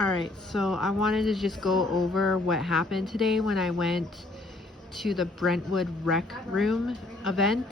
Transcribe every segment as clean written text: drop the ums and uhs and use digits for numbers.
All right, so I wanted to just go over what happened today when I went to the Brentwood Rec Room event.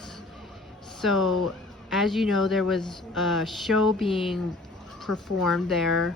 So, as you know, there was a show being performed there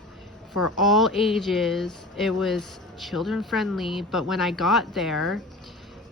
for all ages. It was children friendly, but when I got there,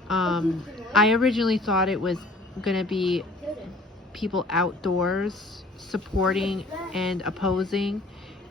I originally thought it was going to be people outdoors supporting and opposing,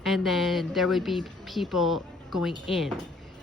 and then there would be people going in.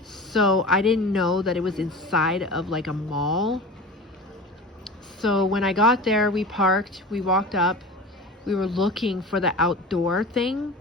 So I didn't know that it was inside of like a mall. So when I got there, we parked, we walked up, we were looking for the outdoor thing,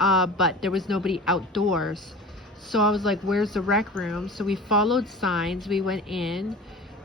but there was nobody outdoors. So I was like, where's the rec room? So we followed signs, we went in,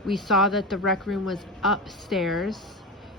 we saw that the rec room was upstairs.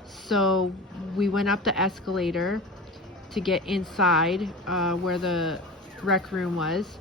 So we went up the escalator to get inside where the rec room was.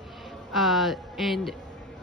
And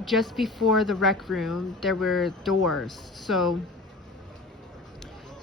just before the rec room, there were doors. So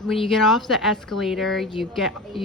when you get off the escalator, you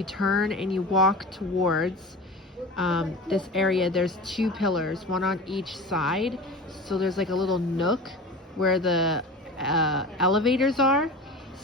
turn and you walk towards this area. There's two pillars, one on each side. So there's like a little nook where the elevators are.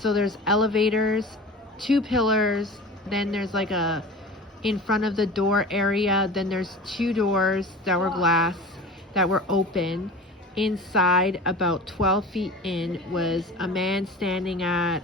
So there's elevators, two pillars, then there's like a in front of the door area, then there's two doors that were glass that were open. Inside, about 12 feet in, was a man standing at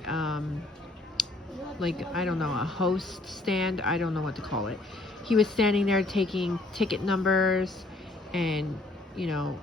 like, I don't know, a host stand, I don't know what to call it. He was standing there taking ticket numbers and, you know,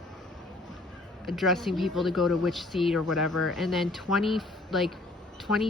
addressing people to go to which seat or whatever. And then 20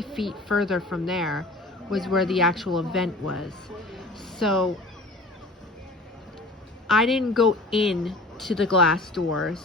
feet further from there was where the actual event was. So I didn't go in to the glass doors.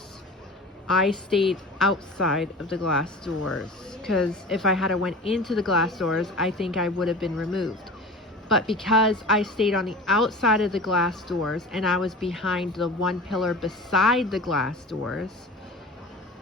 I stayed outside of the glass doors, because if I had went into the glass doors, I think I would have been removed. But because I stayed on the outside of the glass doors and I was behind the one pillar beside the glass doors,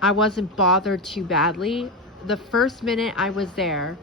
I wasn't bothered too badly. The first minute I was there,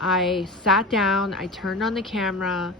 I sat down, I turned on the camera,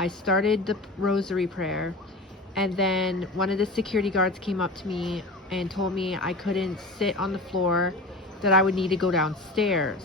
I started the rosary prayer, and then one of the security guards came up to me and told me I couldn't sit on the floor, that I would need to go downstairs.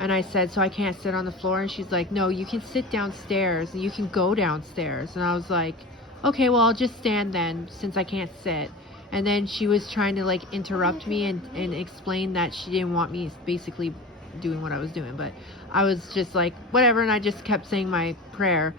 And I said, so I can't sit on the floor? And she's like, no, you can sit downstairs and you can go downstairs. And I was like, okay, well, I'll just stand then, since I can't sit. And then she was trying to like interrupt me and explain that she didn't want me basically doing what I was doing. But I was just like, whatever. And I just kept saying my prayer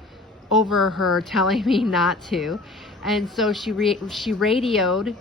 over her telling me not to. And so she radioed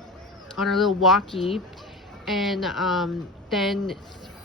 on her little walkie, and then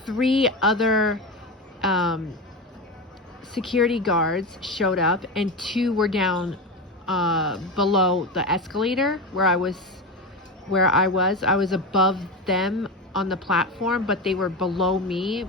three other security guards showed up, and two were down below the escalator where I was. I was above them on the platform, but they were below me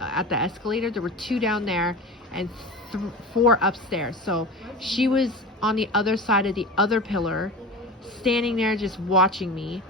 at the escalator. There were two down there and four upstairs. So she was on the other side of the other pillar, standing there just watching me.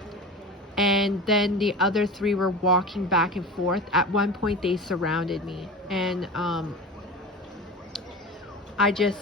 And then the other three were walking back and forth. At one point, they surrounded me. And I just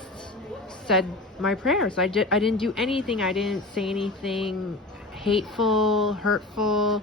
said my prayers. I didn't do anything. I didn't say anything hateful, hurtful,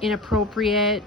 inappropriate.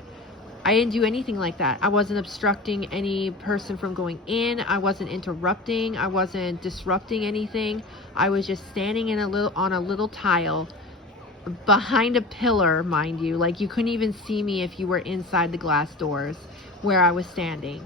I didn't do anything like that. I wasn't obstructing any person from going in. I wasn't interrupting. I wasn't disrupting anything. I was just standing on a little tile behind a pillar, mind you. Like, you couldn't even see me if you were inside the glass doors where I was standing.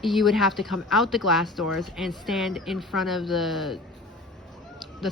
You would have to come out the glass doors and stand in front of the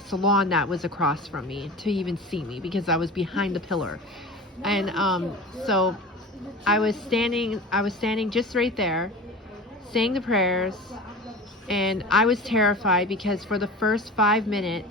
salon that was across from me to even see me, because I was behind the pillar. And so I was standing just right there, saying the prayers, and I was terrified because for the first 5 minutes,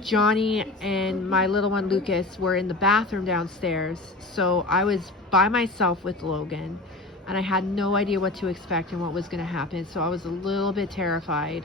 Johnny and my little one Lucas were in the bathroom downstairs. So I was by myself with Logan, and I had no idea what to expect and what was going to happen. So I was a little bit terrified.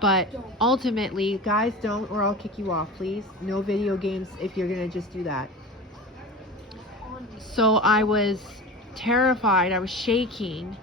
But ultimately, guys, don't, or I'll kick you off, please. No video games if you're going to just do that. So I was terrified. I was shaking,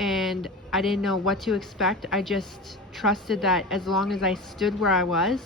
and I didn't know what to expect. I just trusted that as long as I stood where I was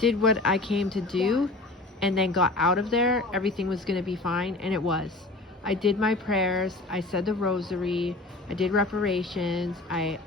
did what I came to do and then got out of there, everything was going to be fine, and it was. I did my prayers, I said the rosary, I did reparations, I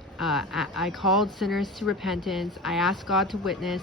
called sinners to repentance, I asked God to witness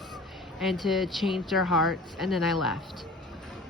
and to change their hearts, and then I left.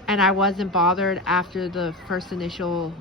And I wasn't bothered after the first initial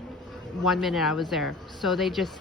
1 minute I was there. So they just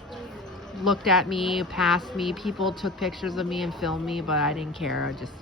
looked at me, passed me, people took pictures of me and filmed me, but I didn't care. I just,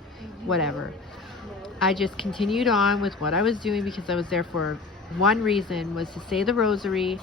whatever. I just continued on with what I was doing because I was there for one reason, was to say the rosary,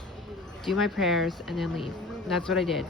do my prayers, and then leave. And that's what I did.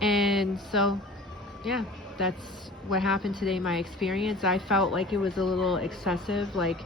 And so, yeah, that's what happened today, my experience. I felt like it was a little excessive, like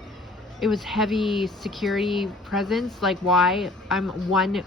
it was heavy security presence. Like, why? I'm one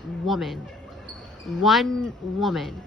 woman,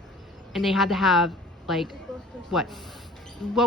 and they had to have like what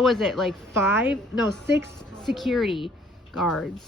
was it, like 6 security guards,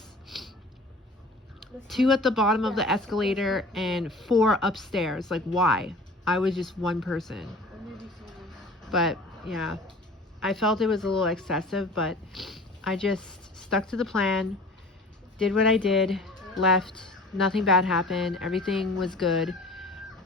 2 at the bottom of the escalator and 4 upstairs. Like, why? I was just one person. But yeah, I felt it was a little excessive, but I just stuck to the plan, did what I did, left, nothing bad happened, everything was good.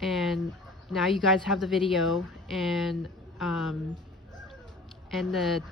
And now you guys have the video and the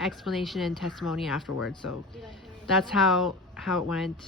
explanation and testimony afterwards. So that's how it went.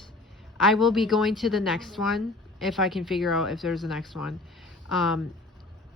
I will be going to the next one if I can figure out if there's a next one.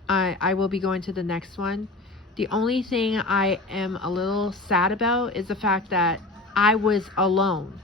I will be going to the next one. The only thing I am a little sad about is the fact that I was alone.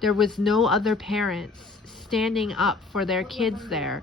There was no other parents standing up for their kids there,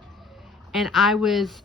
and I was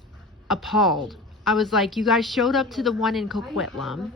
appalled. I was like, you guys showed up to the one in Coquitlam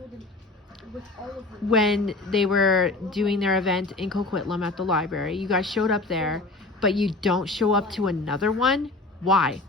when they were doing their event in Coquitlam at the library. You guys showed up there, but you don't show up to another one? Why?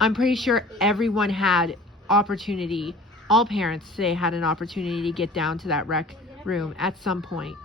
I'm pretty sure everyone had opportunity. All parents today had an opportunity to get down to that rec room at some point.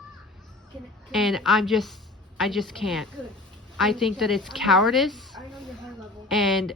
And I just can't. I think that it's cowardice, and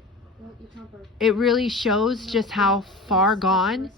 it really shows just how far gone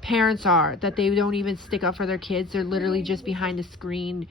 parents are, that they don't even stick up for their kids. They're literally just behind the screen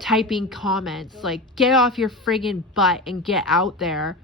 typing comments like, get off your friggin' butt and get out there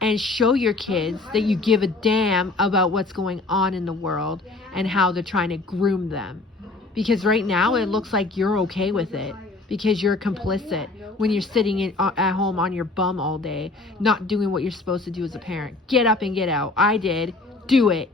and show your kids that you give a damn about what's going on in the world and how they're trying to groom them. Because right now it looks like you're okay with it because you're complicit when you're sitting at home on your bum all day, not doing what you're supposed to do as a parent. Get up and get out. I did. Do it.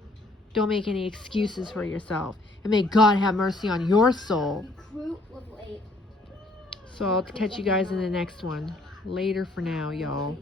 Don't make any excuses for yourself. And may God have mercy on your soul. So I'll catch you guys in the next one. Later for now, y'all.